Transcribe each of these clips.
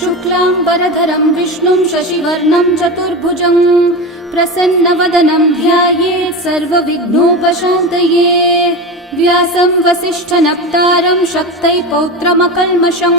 शुक्लांबरधरं विष्णुं शशिवर्णं चतुर्भुजं प्रसन्नवदनं ध्यायेत् सर्वविघ्नोपशान्तये। व्यासं वसिष्ठनप्तारं शक्तै पौत्रमकल्मषं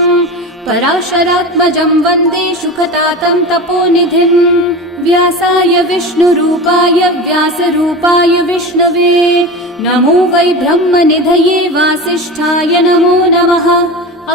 पराशरात्मजं वन्दे शुकतातं तपोनिधिं। व्यासाय विष्णुरूपाय व्यासरूपाय विष्णवे नमो वै ब्रह्मनिधये वासिष्ठाय नमो नमः।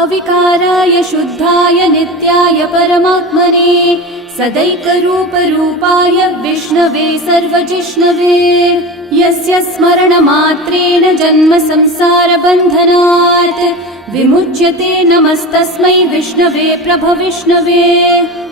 अविकाराय शुद्धाय नित्याय परमात्मने सदैकरूपरूपाय विष्णवे सर्वजिष्णवे। यस्य स्मरणमात्रेण जन्म संसारबन्धनात् विमुच्यते नमस्तस्मै विष्णवे प्रभविष्णवे।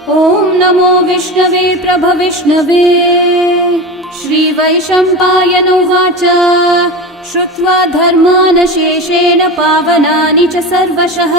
ॐ नमो विष्णवे प्रभविष्णवे। श्रीवैशम्पायन उवाच श्रुत्वा धर्मानशेषेण पावनानि च सर्वशः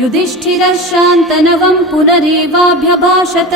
युधिष्ठिरः शान्तनवं पुनरेवाभ्यभाषत।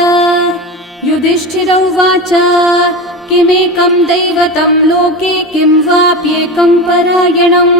युधिष्ठिर उवाच किमेकं दैवतं लोके किं वाप्येकं परायणं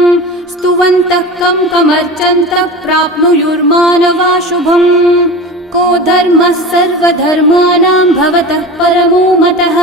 स्तुवन्तः कं कमर्चन्तः प्राप्नुयुर्मानवा शुभम्। को धर्मः सर्वधर्माणां भवतः परमो मतः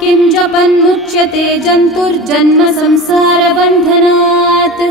किं जपन्मुच्यते जन्तुर्जन्म संसारबन्धनात्।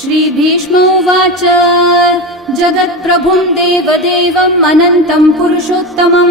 श्रीभीष्म उवाच जगत्प्रभुं देवदेवम् अनन्तं पुरुषोत्तमं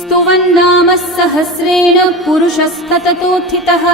स्तुवन्नाम सहस्रेण पुरुषस्तततोत्थितः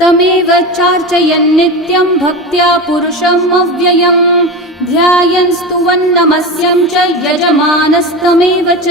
तमेव चार्चयन् नित्यं भक्त्या पुरुषम् अव्ययम् ध्यायन् स्तुवन्नमस्यं च यजमानस्तमेव च।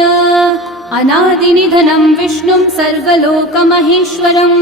अनादिनिधनं विष्णुं सर्वलोकमहेश्वरं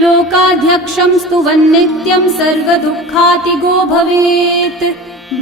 लोकाध्यक्षं स्तुवन्नित्यं सर्वदुःखातिगो भवेत्।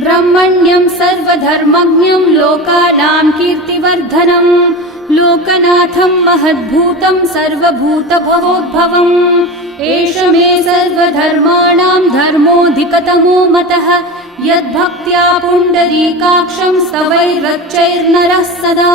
ब्रह्मण्यं सर्वधर्मज्ञं लोकानां कीर्तिवर्धनं लोकनाथं महद्भूतं सर्वभूतभवोद्भवम्। एष मे सर्वधर्माणां धर्मोऽधिकतमो मतः यद्भक्त्या पुण्डरीकाक्षं स्तवैरर्चैर्नरः सदा।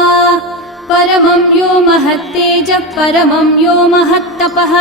परमं यो महत्तेजः परमं यो महत्तपः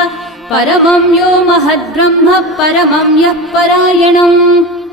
परमं यो महद्ब्रह्म परमं यः परायणं।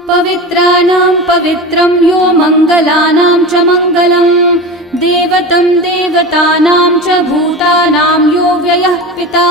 पवित्राणां पवित्रं यो मङ्गलानां च मङ्गलं देवतं देवतानां च भूतानां यो व्ययः पिता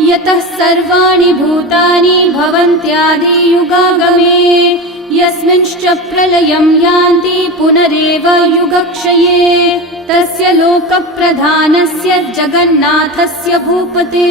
यतः सर्वाणि भूतानि भवन्त्यादियुगागमे यस्मिंश्च प्रलयं यान्ति पुनरेव युगक्षये तस्य लोकप्रधानस्य जगन्नाथस्य भूपते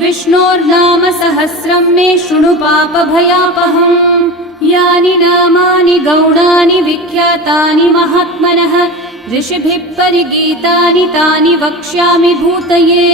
विष्णोर्नाम सहस्रं मे शृणु पापभयापहम्। यानि नामानि गौणानि विख्यातानि महात्मनः ऋषिभिः परिगीतानि तानि वक्ष्यामि भूतये।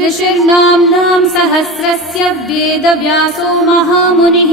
ऋषिर्नाम्नां सहस्रस्य वेदव्यासो महामुनिः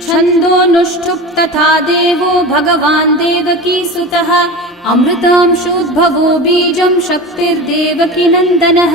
छन्दोऽनुष्ठुप् तथा देवो भगवान् देवकीसुतः अमृतांशोद्भवो बीजं शक्तिर्देवकी नन्दनः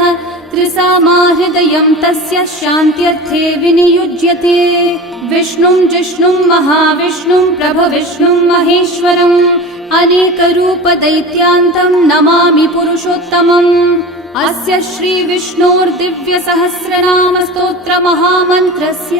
त्रिसामा हृदयं तस्य शान्त्यर्थे विनियुज्यते। विष्णुं जिष्णुं महाविष्णुं प्रभविष्णुं महेश्वरम् अनेकरूपदैत्यान्तं नमामि पुरुषोत्तमम्। अस्य श्रीविष्णोर्दिव्यसहस्रनामस्तोत्रमहामन्त्रस्य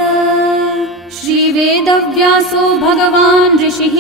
श्रीवेदव्यासो भगवान् ऋषिः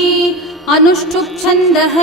अनुष्ठुप्-छन्दः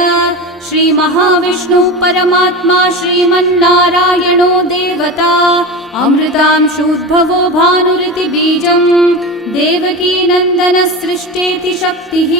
श्रीमहाविष्णुः परमात्मा श्रीमन्नारायणो देवता अमृतांशोद्भवो भानुरिति बीजम् देवकी नन्दनः सृष्टेति शक्तिः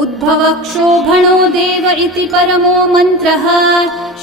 उद्भवक्षोभणो देव इति परमो मन्त्रः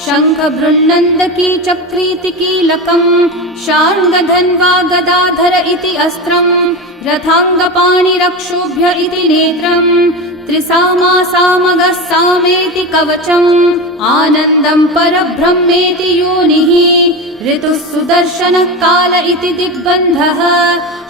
शङ्ख बृन्नन्दकी चक्रीति कीलकम् शार्ङ्गधन्वा गदाधर इति अस्त्रम् रथाङ्गपाणिरक्षोभ्य इति नेत्रम् त्रिसामा सामगः सामेति कवचम् आनन्दं परब्रह्मेति योनिः ऋतुः सुदर्शनः काल इति दिग्बन्धः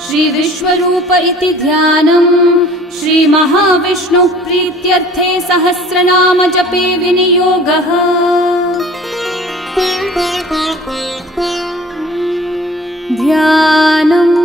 श्रीविश्वरूप इति ध्यानम् श्रीमहाविष्णुः प्रीत्यर्थे सहस्रनाम जपे विनियोगः। ध्यानम्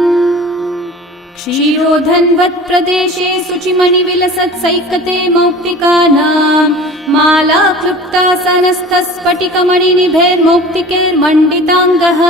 क्षीरोधन्वत्प्रदेशे शुचिमणिविलसत्सैकते मौक्तिकानां माला क्लृप्तासनस्थस्फटिकमणिनिभैर्मौक्तिकैर्मण्डिताङ्गः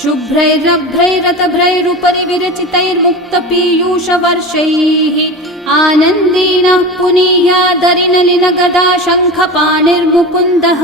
शुभ्रैरभ्रैरतभ्रैरुपरि विरचितैर्मुक्तपीयूषवर्षैः आनन्देन पुनीयादरिनलिनगदा शङ्खपाणिर्मुकुन्दः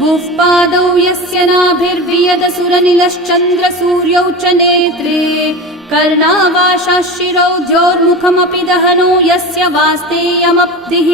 बुःपादौ यस्य नाभिर्वियदसुरनिलश्चन्द्रसूर्यौ च नेत्रे कर्णावाशाः शिरौ द्योर्मुखमपि दहनो यस्य वास्तेयमब्धिः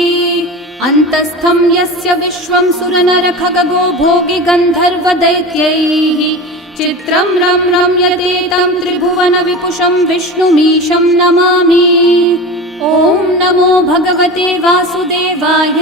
अन्तस्थं यस्य विश्वं सुरनरखगो भोगि गन्धर्वदैत्यैः चित्रं रम्यते तं त्रिभुवन विपुषं विष्णुमीशं नमामि। ॐ नमो भगवते वासुदेवाय।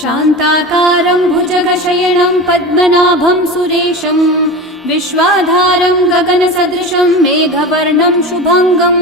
शान्ताकारं भुजगशयनं पद्मनाभं सुरेशं विश्वाधारं गगनसदृशं मेघवर्णं शुभाङ्गं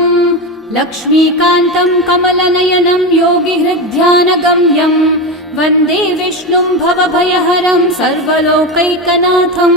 लक्ष्मीकान्तं कमलनयनं योगिहृद्ध्यानगम्यं वन्दे विष्णुं भवभयहरं सर्वलोकैकनाथं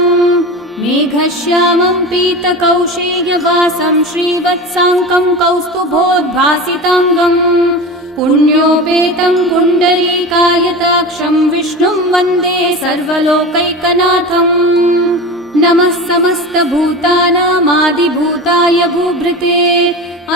मेघश्यामं पीतकौशेयवासं श्रीवत्साङ्कं कौस्तुभोद्भासिताङ्गं पुण्योपेतं पुण्डरीकायताक्षं विष्णुं वन्दे सर्वलोकैकनाथम्। नमः समस्तभूतानामादिभूताय भूभृते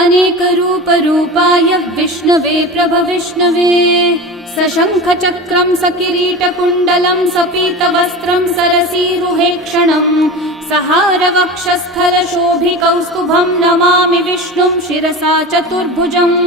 अनेकरूपरूपाय विष्णवे प्रभविष्णवे सशङ्खचक्रं सकिरीटकुण्डलं सपीतवस्त्रं सरसीरुहेक्षणं सहारवक्षस्थलशोभिकौस्तुभं नमामि विष्णुं शिरसा चतुर्भुजम्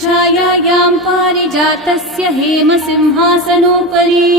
छायायां पारिजातस्य हेमसिंहासनोपरि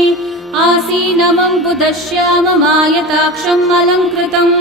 आसीनमम्बुदश्याममायताक्षम् अलङ्कृतम्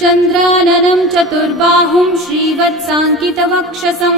चन्द्राननं चतुर्बाहुं श्रीवत्साङ्कितवक्षसं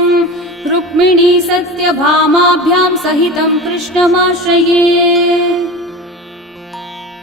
रुक्मिणी सत्यभामाभ्यां सहितं कृष्णमाश्रये।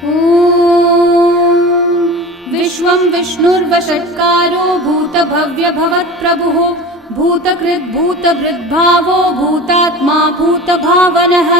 ॐ विश्वं विष्णुर्वषट्कारो भूतभव्यभवत्प्रभुः भूतकृद्भूतभृद्भावो भूतात्मा भूतभावनः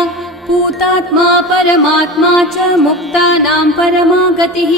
भूतात्मा परमात्मा च मुक्तानां परमागतिः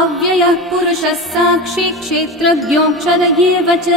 अव्ययः पुरुषः साक्षी क्षेत्रज्ञोऽक्षर एव च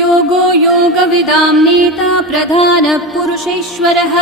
योगो योगविदां नेता प्रधानः पुरुषेश्वरः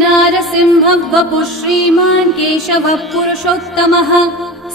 नारसिंहः वपुः श्रीमान् केशवः पुरुषोत्तमः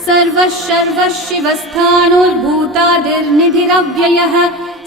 सर्वः शर्वः शिवस्थाणोर्भूतादिर्निधिरव्ययः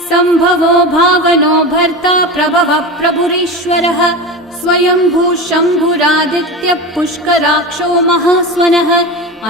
सम्भवो भावनो भर्ता प्रभवः प्रभुरीश्वरः स्वयंभू शम्भुरादित्यः पुष्कराक्षो महास्वनः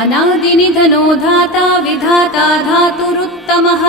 अनादिनिधनो धाता विधाता धातुरुत्तमः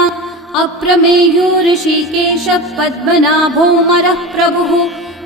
अप्रमेयो ऋषिकेशः पद्मनाभोऽमरः प्रभुः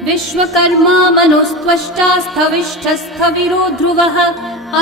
विश्वकर्मा मनुस्त्वष्टा स्थविष्ठस्थविरो ध्रुवः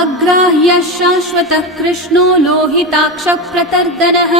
अग्राह्यः शाश्वतः कृष्णो लोहिताक्षः प्रतर्दनः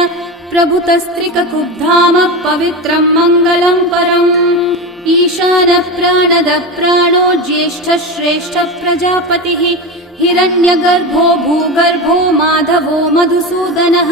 प्रभुतस्त्रिककुब्धामः पवित्रं मङ्गलं परम् ईशानः प्राणदः प्राणो ज्येष्ठः श्रेष्ठः प्रजापतिः हिरण्यगर्भो भूगर्भो माधवो मधुसूदनः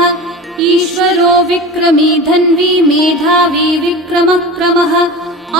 ईश्वरो विक्रमी धन्वी मेधावी विक्रमक्रमः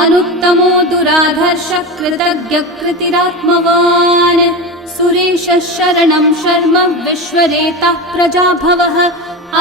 अनुत्तमो दुराधर्षः कृतज्ञः कृतिरात्मवान् सुरेशः शरणं शर्म विश्वरेतः प्रजाभवः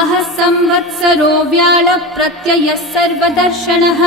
अहः संवत्सरो व्याळः प्रत्ययः सर्वदर्शनः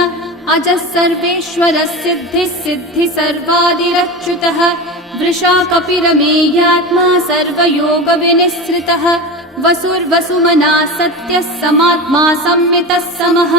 अजः सर्वेश्वरः सिद्धिः सिद्धिः सर्वादिरच्युतः वृषा कपिरमेयात्मा सर्वयोगविनिःसृतः वसुर्वसुमना सत्यः समात्मा संमितः समः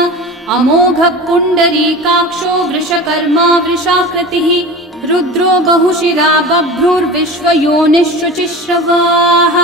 अमोघः पुण्डरीकाक्षो वृषकर्मा वृषाकृतिः रुद्रो बहुशिरा बभ्रुर्विश्वयोनिःशुचिश्रवाः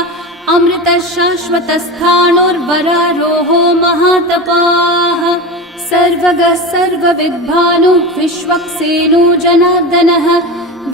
अमृतः शाश्वतस्थाणोर्वरारोहो महातपाः सर्वगः सर्वविद्भानुः विश्वक्सेनो जनार्दनः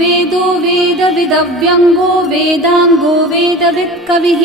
वेदो वेदविदव्यङ्गो वेदाङ्गो वेदवित्कविः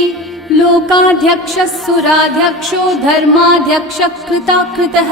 लोकाध्यक्षः सुराध्यक्षो धर्माध्यक्षः कृताकृतः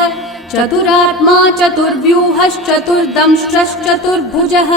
चतुरात्मा चतुर्व्यूहश्चतुर्दंष्ट्रश्चतुर्भुजः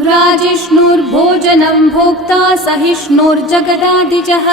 भ्राजिष्णुर्भोजनं भोक्ता सहिष्णुर्जगदादिजः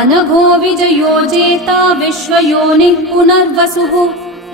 अनघो विजयो जेता विश्वयोनिः पुनर्वसुः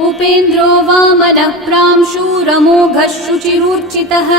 उपेन्द्रो वामनः प्रांशुरमोघः शुचिरूर्चितः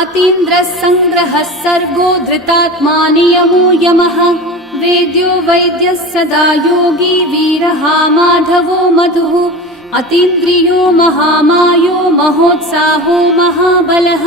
अतीन्द्रः सङ्ग्रहः सर्गो धृतात्मा नियमो यमः वेद्यो वैद्यः सदा योगी वीरः माधवो मधुः अतीन्द्रियो महामायो महोत्साहो महाबलः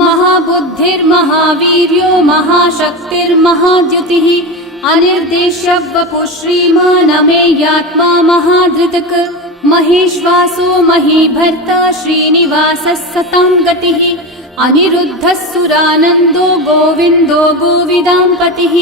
महाबुद्धिर्महावीर्यो महाशक्तिर्महाद्युतिः अनिर्देश्य वपुः श्रीमान् अमेयात्मा महाधृतक् महेश्वासो महीभर्ता श्रीनिवासः सतां गतिः अनिरुद्धः सुरानन्दो गोविन्दो गोविदाम्पतिः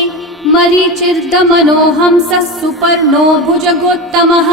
मरीचिर्दमनोहंसः सुपर्णो भुजगोत्तमः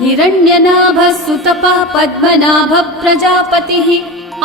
हिरण्यनाभः सुतपः पद्मनाभः प्रजापतिः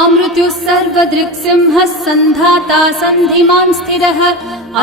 अमृत्युः सर्वदृक्सिंहः सन्धाता सन्धिमान् स्थिरः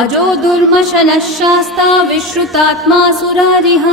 अजो दुर्मशनः शास्ता विश्रुतात्मा सुरारिः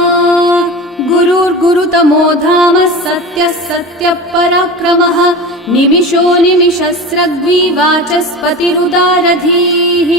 गुरुर्गुरुतमो धामः सत्यः सत्यः पराक्रमः निमिषो निमिषस्रग्वी वाचस्पतिरुदारधीः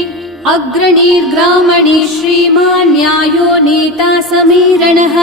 अग्रणीर्ग्रामणी श्रीमान् न्यायो नेता समीरणः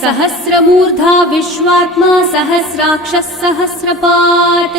सहस्रमूर्धा विश्वात्मा सहस्राक्षः सहस्रपात्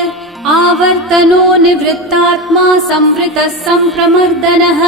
आवर्तनो निवृत्तात्मा संवृतः सम्प्रमर्दनः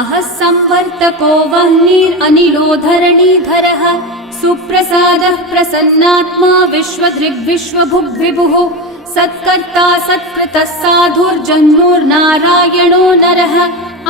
अहः संवर्तको वह्निरनिलो धरणीधरः सुप्रसादः प्रसन्नात्मा विश्वदृग्विश्वभुग्विभुः सत्कर्ता सत्कृतः साधुर्जन्मोर्नारायणो नरः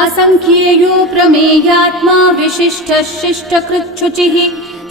असंख्येयो प्रमेयात्मा विशिष्टः शिष्टकृच्छुचिः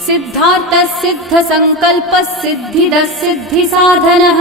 सिद्धार्थः सिद्धसङ्कल्पः सिद्धिदः सिद्धिसाधनः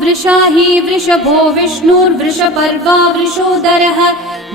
वृषाही वृषभो विष्णुर्वृषपर्वा वृषोदरः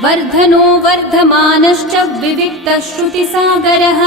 वर्धनो वर्धमानश्च विविक्तः श्रुतिसागरः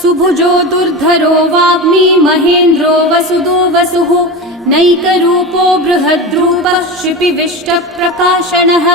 सुभुजो दुर्धरो वाग्मी महेन्द्रो वसुदो वसुः नैकरूपो बृहद्रूपः क्षिपिविष्टप्रकाशनः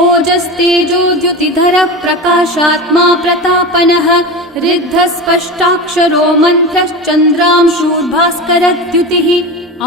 ओजस्तेजोद्युतिधरः प्रकाशात्मा प्रतापनः रिद्धस्पष्टाक्षरो मन्त्रश्चन्द्रांशूर्भास्करद्युतिः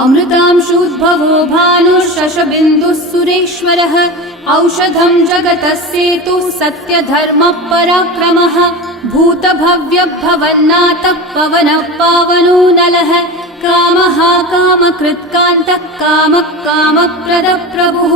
अमृतांशूद्भवो भानुर्शशबिन्दुः सुरेश्वरः औषधं जगतः सेतुः सत्यधर्मः पराक्रमः भूतभव्यभवन्नाथः पवनः पावनो नलः कामः कामकृत्कान्तः कामः कामप्रदः प्रभुः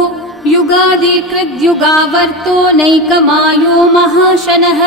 युगादिकृद्युगावर्तो नैकमायो महाशनः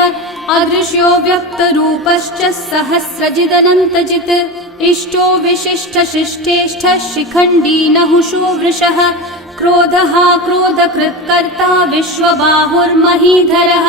अदृश्यो व्यक्तरूपश्च सहस्रजिदनन्तजित् इष्टो विशिष्टशिष्टेष्ठः शिखण्डी नहुषो वृषः क्रोधः क्रोधकृत्कर्ता विश्वबाहुर्महीधरः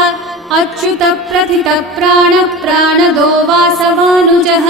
अच्युतः प्रथितः प्राणः प्राणदो वासवानुजः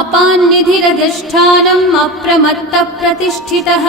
अपान्निधिरधिष्ठानम् अप्रमत्तः प्रतिष्ठितः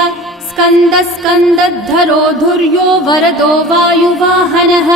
स्कन्दः स्कन्दद्धरो धुर्यो वरदो वायुवाहनः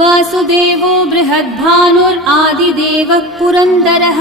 वासुदेवो बृहद्भानुरादिदेवः पुरन्दरः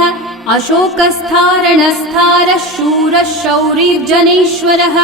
अशोकस्थारणस्थारः शूरः शौरिर्जनेश्वरः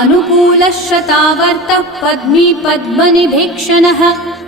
अनुकूलः शतावर्तः पद्मी पद्मनिभीक्षणः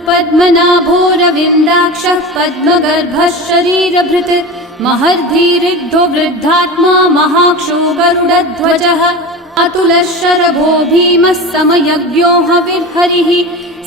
पद्मनाभोरविन्दाक्षः पद्मगर्भः शरीरभृत् महर्धिरिग्धो वृद्धात्मा महाक्षो गरुडध्वजः अतुलः शरभो भीमः समयज्ञो हविर्हरिः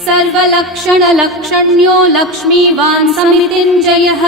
सर्वलक्षणलक्षण्यो लक्ष्मीवान् समितिञ्जयः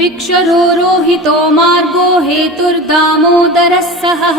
विक्षरो रोहितो मार्गो हेतुर्दामोदरः सहः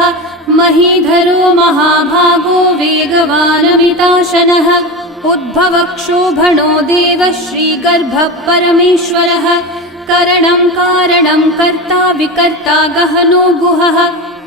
महीधरो महाभागो वेगवानमिताशनः उद्भवक्षोभणो देवः श्रीगर्भः परमेश्वरः करणं कारणं कर्ता विकर्ता गहनो गुहः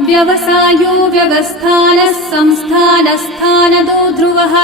व्यवसायो व्यवस्थानः संस्थानस्थानदो ध्रुवः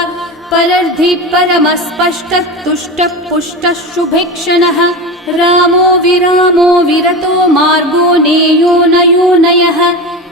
परर्धि परमस्पष्टः तुष्टः पुष्टः शुभेक्षणः रामो विरामो विरतो मार्गो नेयो नयो नयः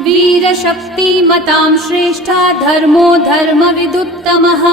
वीरशक्तिमतां श्रेष्ठा धर्मो धर्मविदुत्तमः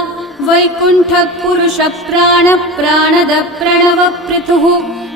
वैकुण्ठः पुरुषः प्राणः प्राणदः प्रणवपृथुः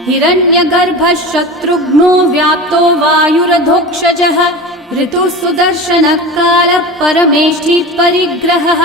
हिरण्यगर्भः शत्रुघ्नो व्याप्तो वायुरधोक्षजः ऋतुः सुदर्शनः कालः परमेष्ठी परिग्रहः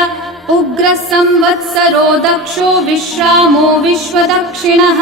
उग्रः संवत्सरो दक्षो विश्रामो विश्वदक्षिणः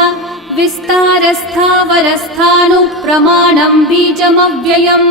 विस्तारस्थावरस्थाणु प्रमाणं बीजमव्ययम्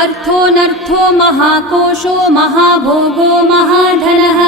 अर्थोऽनर्थो महाकोशो महाभोगो महाधनः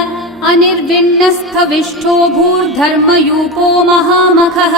अनिर्विण्णस्थविष्ठो भूर्धर्मयूपो महामखः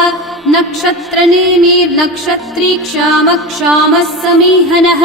नक्षत्रनेमिर्नक्षत्री क्षामः समीहनः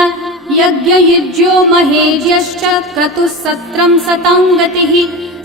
यज्ञयुज्यो महेज्यश्च क्रतुः सत्रं सताङ्गतिः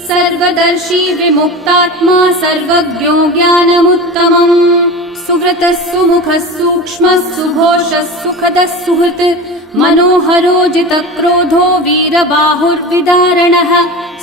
सर्वदर्शी विमुक्तात्मा सर्वज्ञो ज्ञानमुत्तमम् सुहृतः सुमुखः सूक्ष्मः सुघोषः सुखदः सुहृत् मनोहरो जितक्रोधो वीरबाहुर्विदारणः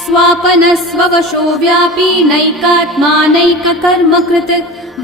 स्वापनः स्ववशो व्यापी नैकात्मा नैककर्मकृत्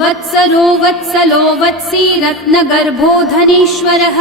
वत्सरो वत्सलो वत्सी रत्नगर्भो धनीश्वरः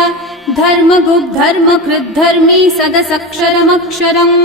धर्मगुग्धर्मकृद्धर्मी सदसक्षरमक्षरम्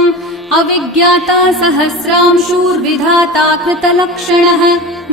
अविज्ञाता सहस्रांशूर्विधाता कृतलक्षणः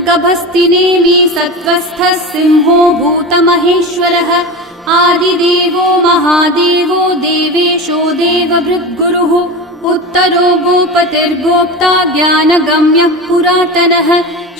गभस्तिनेमि सत्त्वस्थः सिंहो भूतमहेश्वरः आदिदेवो महादेवो देवेशो देवभृद्गुरुः उत्तरो गोपतिर्गोप्ता ज्ञानगम्यः पुरातनः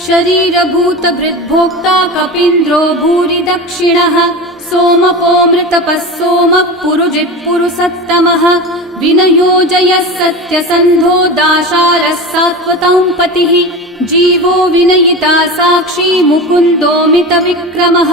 शरीरभूतभृद्भोक्ता कपीन्द्रो भूरि दक्षिणः सोमपो मृतपः सोमः पुरुजित्पुरुसत्तमः विनयोजयः सत्यसन्धो दाशारः सात्वतां पतिः जीवो विनयिता साक्षी मुकुन्दोमितविक्रमः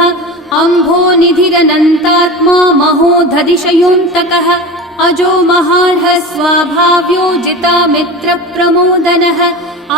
अम्भो निधिरनन्तात्मा महोदधिशयोऽन्तकः अजो महार्हः स्वाभाव्यो जिता मित्रप्रमोदनः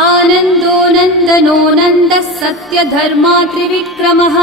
आनन्दो नन्दनो नन्दः सत्यधर्मा त्रिविक्रमः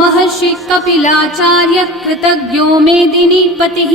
महर्षि कपिलाचार्य कृतज्ञो मेदिनीपतिः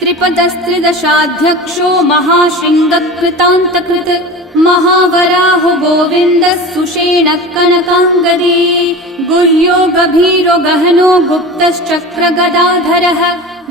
त्रिपदस्त्रिदशाध्यक्षो महाशृङ्गकृतान्तकृत् महावराहो गोविन्दः सुषेणः कनकाङ्गदी गुह्यो गभीरो गहनो गुप्तश्चक्रगदाधरः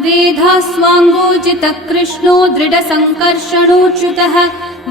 वेधास्वाङ्गोजितः कृष्णो दृढसङ्कर्षणोच्युतः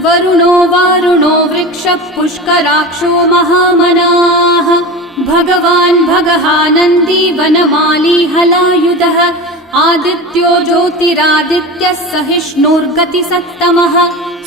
वरुणो वारुणो वृक्षः पुष्कराक्षो महामनाः भगवान् भगहानन्दी वनमाली हलायुधः आदित्यो ज्योतिरादित्यः सहिष्णुर्गतिसत्तमः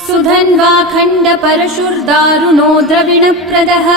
सुधन्वा खण्डपरशुर्दारुणो द्रविणप्रदः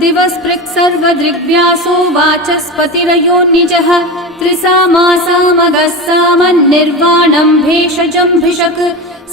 दिवस्पृक् सर्वदृग्व्यासो वाचस्पतिरयो निजः त्रिसामासामगः सामन्निर्वाणं भेषजम्भिषक्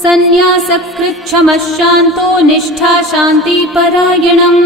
सन्न्यासकृच्छमः शान्तो निष्ठा शान्तिपरायणम्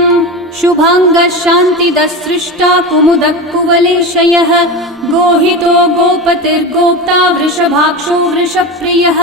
शुभाङ्गः शान्तिदः सृष्टा कुमुदः कुवलेशयः गोहितो गोपतिर्गोप्ता वृषभाक्षो वृषप्रियः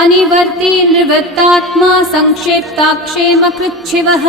अनिवर्ती निवृत्तात्मा संक्षेप्ताक्षेमकृच्छिवः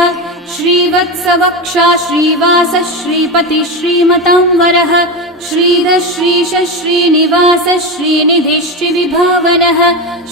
श्रीवत्सवक्षा श्रीवास श्रीपति श्रीमतांवरः श्रीधर श्रीश श्रीनिवास श्रीनिधि श्रीविभावनः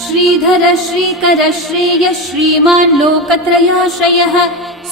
श्रीधर श्रीकर श्रेय श्रीमान् लोकत्रयाश्रयः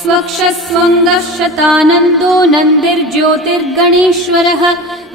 स्वक्षस्वङ्गः शतानन्दो नन्दिर्ज्योतिर्गणेश्वरः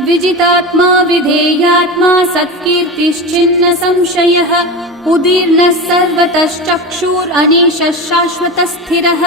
विजितात्मा विधेयात्मा सत्कीर्तिश्चिन्न संशयः उदीर्णः सर्वतश्चक्षुरनीशः शाश्वतस्थिरः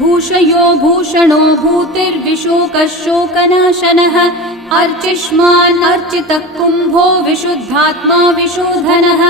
भूषयो भूषणो भूतिर्विशोकः शोकनाशनः अर्चिष्मान् अर्चितः कुम्भो विशुद्धात्मा विशोधनः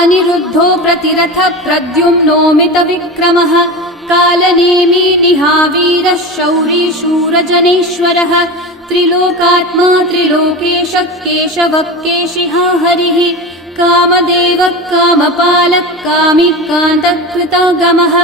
अनिरुद्धो प्रतिरथः प्रद्युम्नोमितविक्रमः कालनेमी निहावीरः शौरी शूरजनेश्वरः त्रिलोकात्मा त्रिलोकेशः केशवः केशिहा हरिः कामदेवः कामपालः कामी कान्तः कृतागमः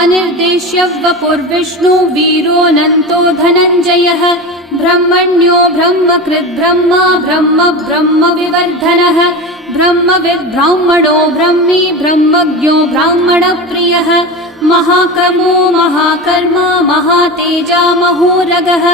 अनिर्देश्य वपुर्विष्णु वीरोऽनन्तो धनञ्जयः ब्रह्मण्यो ब्रह्मकृद् ब्रह्मा ब्रह्म ब्रह्म विवर्धनः ब्रह्मविद् ब्राह्मणो ब्रह्मी ब्रह्मज्ञो ब्राह्मणप्रियः महाकर्मो महाकर्मा महातेजा महोरगः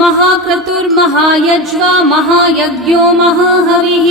महाक्रतुर्महायज्वा महायज्ञो महाहविः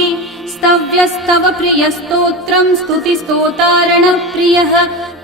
स्तव्यस्तव प्रियस्तोत्रं स्तुतिस्तोतारणप्रियः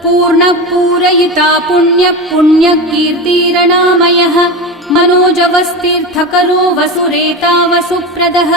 पूर्णपूरयिता पुण्यकीर्तिरणामयः मनोजवस्तीर्थकरो वसुरेता वसुप्रदः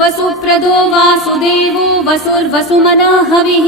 वसुप्रदो वासुदेवो वसुर्वसुमनाहविः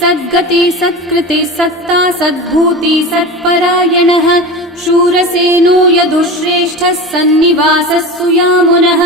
सद्गति सत्कृति सत्ता सद्भूति सत्परायणः शूरसेनो यदुश्रेष्ठः सन्निवासः सुयामुनः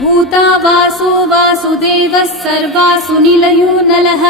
भूता वासो वासुदेवः सर्वासु निलयो नलः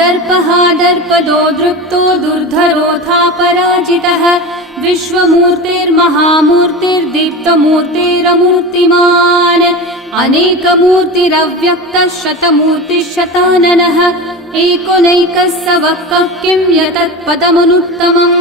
दर्पः दर्पदो दृप्तो दुर्धरोऽथा पराजितः विश्वमूर्तिर्महामूर्तिर्दीप्तमूर्तिरमूर्तिमान् अनेकमूर्तिरव्यक्तः शतमूर्तिशताननः एकोनैकः स वक्कः किं यतत्पदमनुत्तमम्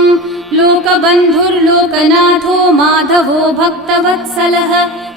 लोकबन्धुर्लोकनाथो माधवो भक्तवत्सलः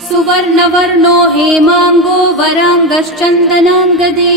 सुवर्णवर्णो हेमाङ्गो वराङ्गश्चन्दनाङ्गदे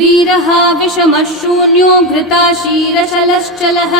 वीरः विषमः शून्यो घृताशीरशलश्चलः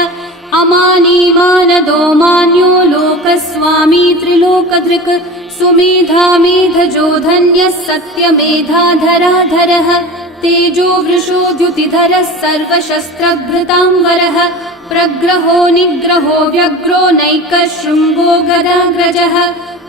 अमानी मानदो मान्यो लोकस्वामी त्रिलोकधृक् सुमेधामेधजो धन्यः सत्यमेधाधराधरः तेजो वृषो द्युतिधरः सर्वशस्त्रभृताम्बरः प्रग्रहो निग्रहो व्यग्रो नैकः शृङ्गो गदाग्रजः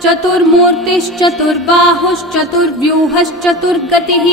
चतुर्मूर्तिश्चतुर्बाहुश्चतुर्व्यूहश्चतुर्गतिः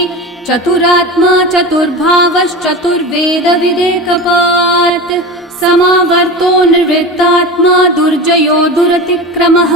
चतुरात्मा चतुर्भावश्चतुर्वेदविदेकपात् समावर्तो निर्वृत्तात्मा दुर्जयो दुरतिक्रमः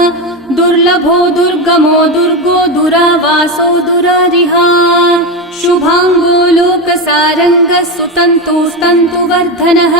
दुर्लभो दुर्गमो दुर्गो दुरावासो दुरारिहा शुभाङ्गो लोकसारङ्गः सुतन्तुस्तन्तुवर्धनः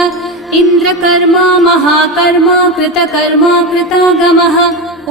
इन्द्रकर्मा महाकर्मा कृतकर्मा कृतागमः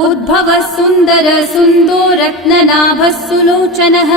उद्भवः सुन्दर सुन्दो रत्ननाभः सुलोचनः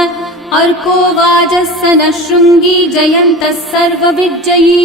अर्को वाजस्सनः शृङ्गी जयन्तः सर्वविजयी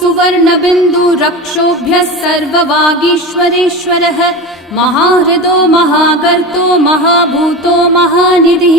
सुवर्णबिन्दुरक्षोभ्यः सर्ववागीश्वरेश्वरः महाहृदो महाकर्तो महाभूतो महानिधिः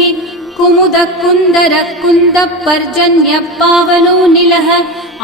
कुमुदः कुन्दरः कुन्दः पर्जन्यः पावनो निलः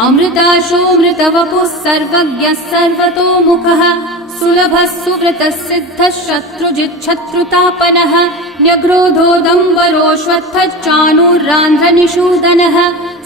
अमृताशोऽमृतवपुः सर्वज्ञः सर्वतोमुखः सुलभः सुव्रतः सिद्धः शत्रुजिच्छत्रुतापनः न्यग्रोधोदंवरोऽश्वत्थः चाणूरान्ध्रनिषूदनः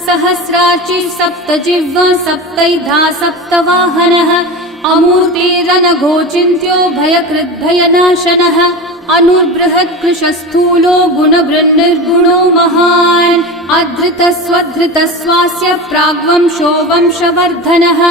सहस्रार्ची सप्तजिह्वा सप्तैधा सप्तवाहनः अमूर्तिरनघोचिन्त्यो भयकृद्भयनाशनः अनुर्बृहत्कृशस्थूलो गुणवृन्निर्गुणो महान् अधृतस्वधृतस्वास्य प्राग्वंशो वंशवर्धनः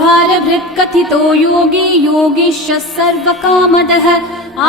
भारभृत्कथितो योगी योगीशः सर्वकामदः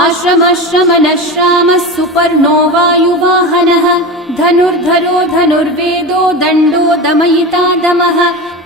आश्रमश्रमणश्रामः सुपर्णो वायुवाहनः धनुर्धरो धनुर्वेदो दण्डो दमयिता दमः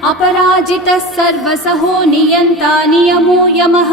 अपराजितः सर्वसहो नियन्ता नियमो यमः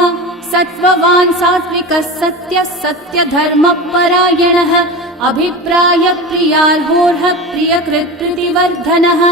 सत्त्ववान् सात्विकः सत्यः सत्यधर्मपरायणः अभिप्रायप्रियार्होर्हः प्रियकृत्प्रीतिवर्धनः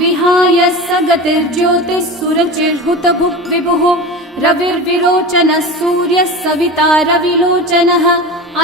विहाय स गतिर्ज्योतिः सुरचिर्हुतभुक् विभुः रविर्विरोचनः सूर्यः सविता रविलोचनः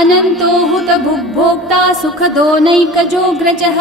अनन्तो हुतभुग्भोक्ता सुखदो नैकजोऽग्रजः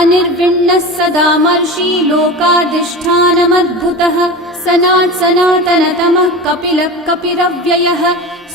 अनिर्विण्णः सदा मर्षि लोकाधिष्ठानमद्भुतः सनातनतमः कपिलः कपिरव्ययः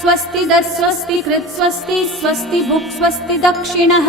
स्वस्तिदः स्वस्तिकृत् स्वस्ति स्वस्ति भुक् स्वस्ति दक्षिणः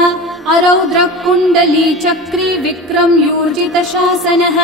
अरौद्रः कुण्डली चक्री विक्रमयूर्जितशासनः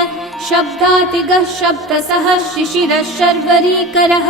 शब्दातिगः शब्दसः शिशिरः शर्वरीकरः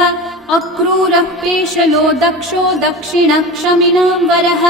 अक्रूरः पेशलो दक्षो दक्षिणः क्षमिनाम्बरः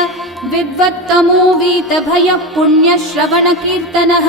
विद्वत्तमो वीतभयः पुण्यश्रवणकीर्तनः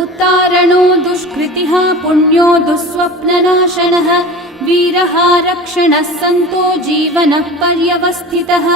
उत्तारणो दुष्कृतिः पुण्यो दुःस्वप्ननाशनः वीरः रक्षणः सन्तो जीवनः पर्यवस्थितः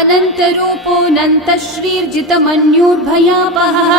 अनन्तरूपोऽनन्तश्रीर्जितमन्युर्भयापहः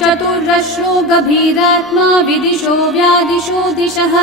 चतुर्रश्रो गभीरात्मा विदिशो व्यादिशो दिशः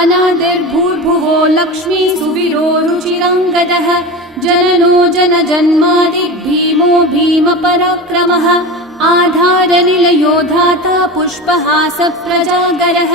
अनादिर्भूर्भुवो लक्ष्मी सुवीरो रुचिराङ्गदः जननो जनजन्मादि भीमो भीमपराक्रमः आधारनिलयो धाता पुष्पहास प्रजागरः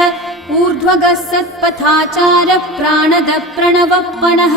ऊर्ध्वगः सत्पथाचारः प्राणदः प्रणवप्पणः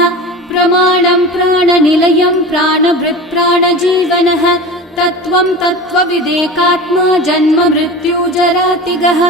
प्रमाणं प्राणनिलयं प्राणभृत् प्राणजीवनः तत्त्वं तत्त्वविदेकात्मा जन्म मृत्युजरातिगः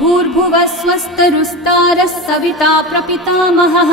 भूर्भुवः स्वस्तरुस्तारः सविता प्रपितामहः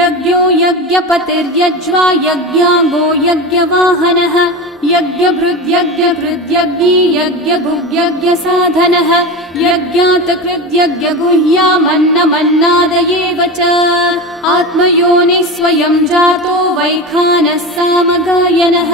यज्ञो यज्ञपतिर्यज्वा यज्ञाङ्गो यज्ञवाहनः यज्ञभृद्यज्ञकृद्यज्ञी यज्ञभुग्यज्ञसाधनः यज्ञातकृद्यज्ञगुह्यामन्नमन्नादयेव च आत्मयोनिः स्वयं जातो वैखानः सामगायनः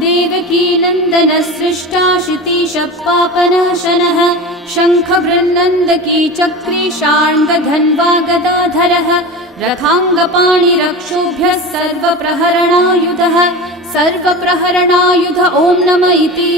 देवकीनन्दनः सृष्टा शितीशः पापनाशनः शङ्खबृन्नन्दकी चक्री शार्ङ्गधन्वा गदाधरः रथाङ्गपाणिरक्षोभ्यः सर्वप्रहरणायुधः सर्वप्रहरणायुध ॐ नम इति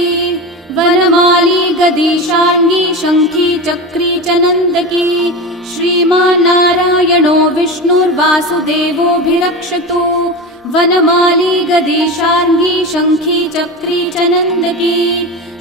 वनमाली गदी शार्ङ्गी शङ्खी चक्री च नन्दकी श्रीमान्नारायणो विष्णुर्वासुदेवोऽभिरक्षतु वनमाली गदी शार्ङ्गी शङ्खी चक्री च नन्दकी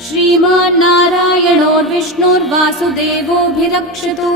श्रीमान्नारायणो विष्णुर्वासुदेवोऽभिरक्षतु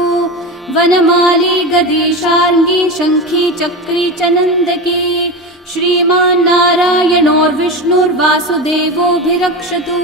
वनमाली गदी शार्ङ्गी शङ्खी चक्री च नन्दकी श्रीमान्नारायणो विष्णुर्वासुदेवोऽभिरक्षतु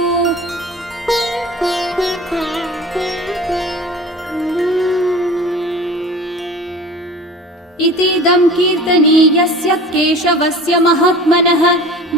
इतीदं कीर्तनीयस्य केशवस्य महात्मनः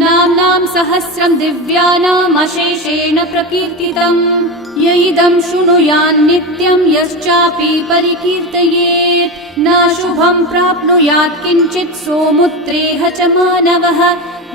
नाम्नां सहस्रं दिव्यानामशेषेण प्रकीर्तितम्। य इदं शृणुयान् नित्यं यश्चापि परिकीर्तयेत् नाशुभं प्राप्नुयात् किञ्चित् सोमुत्रेह च मानवः।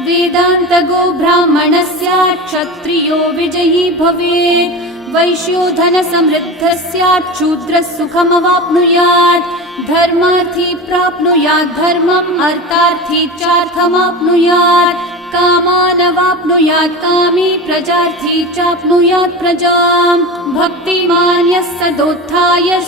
वेदान्तगो ब्राह्मणः स्यात् क्षत्रियो विजयी भवेत् वैश्यो धनसमृद्धः स्यात् शूद्रः सुखमवाप्नुयात् धर्मार्थी प्राप्नुयात् धर्मम् अर्थार्थी चार्थमाप्नुयात् कामानवाप्नुयात् कामी प्रजार्थी चाप्नुयात् प्रजाम्। भक्तिमान् यः सदोत्थाय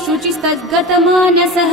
शुचिस्तद्गतमानसः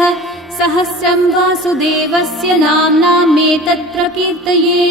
सहस्रं वासुदेवस्य नाम्नामेतत् प्रकीर्तये।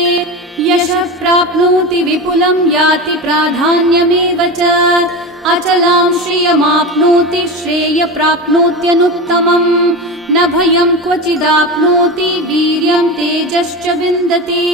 यशः प्राप्नोति विपुलं याति प्राधान्यमेव च अचलां श्रियमाप्नोति श्रेय प्राप्नोत्यनुत्तमम्। न भयं क्वचिदाप्नोति वीर्यं तेजश्च विन्दति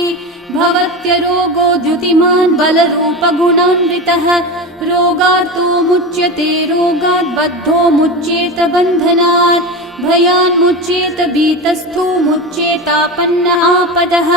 भवत्यरोगो द्युतिमान् बलरूपगुणान्वितः। रोगार्तो मुच्यते रोगात् बद्धो मुच्येत बन्धनात् भयान् मुच्येत भीतस्थो मुच्येतापन्न आपदः।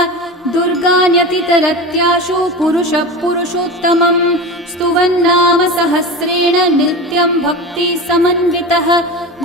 दुर्गान्यतितरत्याशु पुरुषः पुरुषोत्तमम् स्तुवन्नाम सहस्रेण नित्यं भक्ति समन्वितः।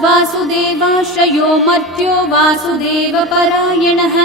वासुदेवाश्रयो मर्त्यो वासुदेवपरायणः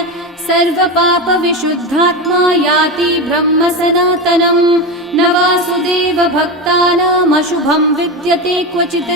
सर्वपाप विशुद्धात्मा याति ब्रह्म सनातनम्। न वासुदेव भक्तानामशुभं विद्यते क्वचित्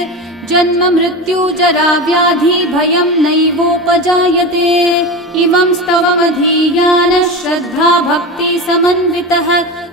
जन्म मृत्यु जरा व्याधि भयं नैवोपजायते। इमं स्तवमधीयानः श्रद्धा भक्ति समन्वितः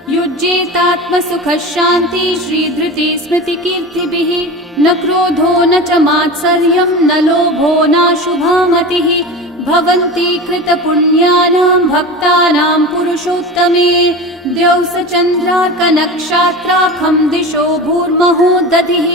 युज्येतात्मसुखः शान्ति श्रीधृति स्मृति कीर्तिभिः। न क्रोधो न च मात्सर्यं न लोभो नाशुभा मतिः भवन्ति कृतपुण्यानां भक्तानां पुरुषोत्तमे। द्यौस चन्द्रार्कनक्षत्राखं दिशो भूर्महो दधिः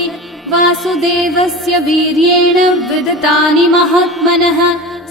वासुदेवस्य वीर्येण विदतानि महात्मनः।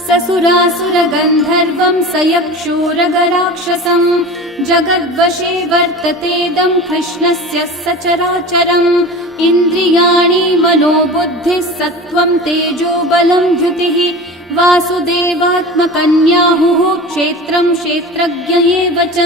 ससुरासुरगन्धर्वं स यक्षोरगराक्षसम् जगद्वशे वर्ततेदं कृष्णस्य सचराचरम्। इन्द्रियाणि मनोबुद्धिः सत्त्वं तेजो बलं द्युतिः वासुदेवात्मकन्याहुः क्षेत्रं क्षेत्रज्ञ एव च।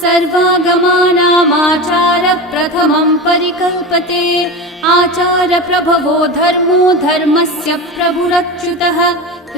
सर्वागमानामाचार प्रथमं परिकल्पते आचार प्रभवो धर्मो धर्मस्य प्रभुरच्युतः।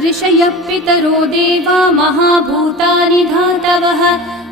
ऋषयः पितरो देवा महाभूतानि धातवः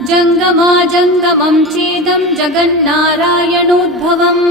जङ्गमाजङ्गमं चेदं जगन्नारायणोद्भवम्।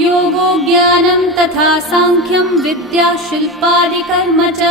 योगो ज्ञानं तथा साङ्ख्यं विद्या शिल्पादिकर्म च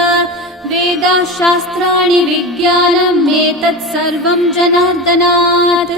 वेदाः शास्त्राणि विज्ञानमेतत् सर्वं जनार्दनात्।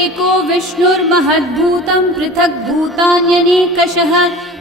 एको विष्णुर्महद्भूतं पृथग्भूतान्यनेकशः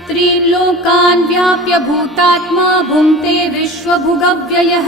त्रीन् लोकान् व्याप्य भूतात्मा भुङ्क्ते विश्वभुगव्ययः।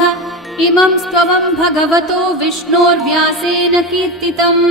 इमं स्तवं भगवतो विष्णोर्व्यासेन कीर्तितम्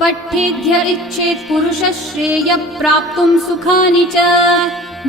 पठेद्य इच्छेत् पुरुषः श्रेयः प्राप्तुं सुखानि च।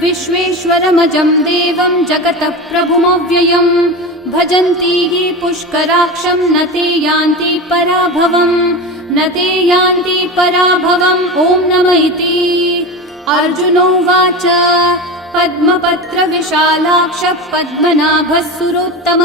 विश्वेश्वरमजं देवं जगतः प्रभुमव्ययम् भजन्ति ये पुष्कराक्षं न ते यान्ति पराभवम् न ते यान्ति पराभवम्। ॐ नमः इति। अर्जुनोवाच पद्मपत्रविशालाक्षः पद्मनाभः सुरोत्तम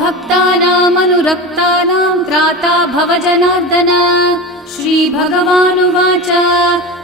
भक्तानामनुरक्तानां त्राता भव जनार्दन। श्रीभगवानुवाच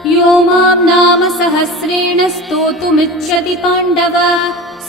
यो मां नाम सहस्रेण स्तोतुमिच्छति पाण्डव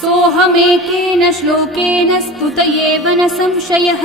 सोऽहमेकेन श्लोकेन स्तुत एव न संशयः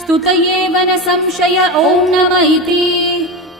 स्तुत एव न संशय। ॐ नमः इति।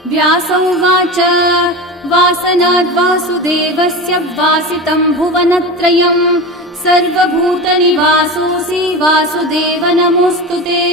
व्यास उवाच वासनाद्वासुदेवस्य वासितं भुवनत्रयम् सर्वभूतनिवासोऽसि वासुदेव नमोऽस्तु ते।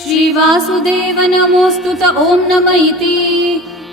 श्रीवासुदेव नमोऽस्तु त। ॐ नमः इति।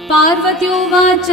पार्वत्योवाच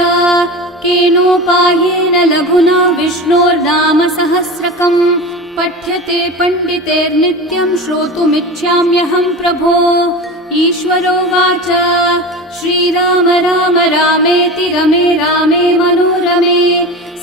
केनोपायेन लघुना विष्णोर्नाम सहस्रकम् पठ्यते पण्डितेर्नित्यं श्रोतुमिच्छाम्यहं प्रभो। ईश्वरोवाच श्रीराम राम रामेति रमे रामे मनोरमे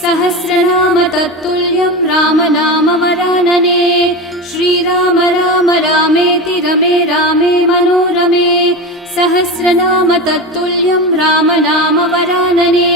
सहस्रनाम तत्तुल्यं राम नाम वरानने। श्रीराम राम रामेति रमे रामे मनोरमे सहस्रनाम तत्तुल्यं राम नाम वरानने।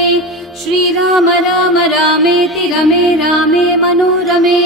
श्रीराम राम रामेति रमे रामे मनोरमे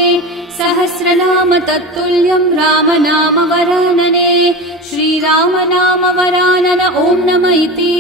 सहस्रनाम तत्तुल्यं रामनाम वरानने श्रीरामनाम वरानन ॐ नम इति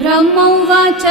ब्रह्म उवाच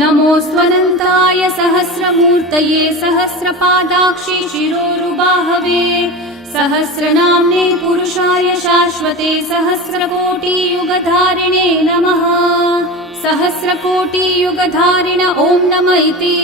नमोऽस्त्वनन्ताय सहस्रमूर्तये सहस्रपादाक्षि शिरोरुबाहवे सहस्रनाम्ने पुरुषाय शाश्वते सहस्रकोटियुगधारिणे नमः सहस्रकोटियुगधारिण ॐ नम इति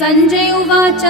सञ्जय उवाच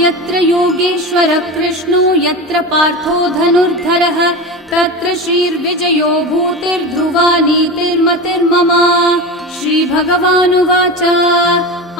यत्र योगेश्वर कृष्णो यत्र पार्थो धनुर्धरः तत्र श्रीर्विजयो भूतिर्ध्रुवा नीतिर्मतिर्मम श्रीभगवानुवाच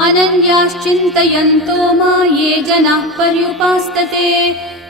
अनन्याश्चिन्तयन्तो मा ये जनाः पर्युपासते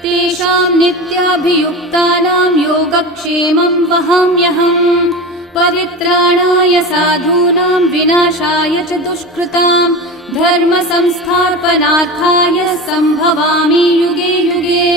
तेषां नित्याभियुक्तानां योगक्षेमं वहाम्यहम् परित्राणाय साधूनां विनाशाय च दुष्कृतां धर्म संस्थापनार्थाय सम्भवामि युगे युगे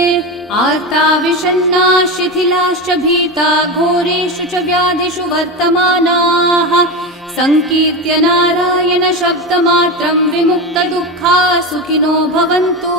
आर्ता विषण्णा शिथिलाश्च भीता घोरेषु च व्याधिषु वर्तमानाः संकीर्त्य नारायण शब्दमात्रं विमुक्तदुःखा सुखिनो भवन्तु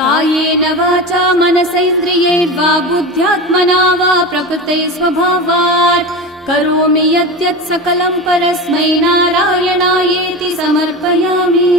कायेन वाचा मनसैन्द्रियैर्वा बुद्ध्यात्मना वा प्रकृते स्वभावात् करोमि यद्यत् सकलं परस्मै नारायणायेति समर्पयामि।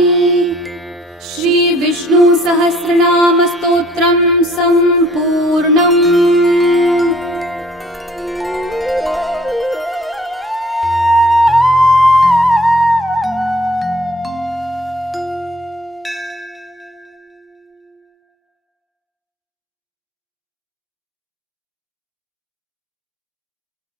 श्री विष्णु सहस्रनाम स्तोत्रं सम्पूर्णम्।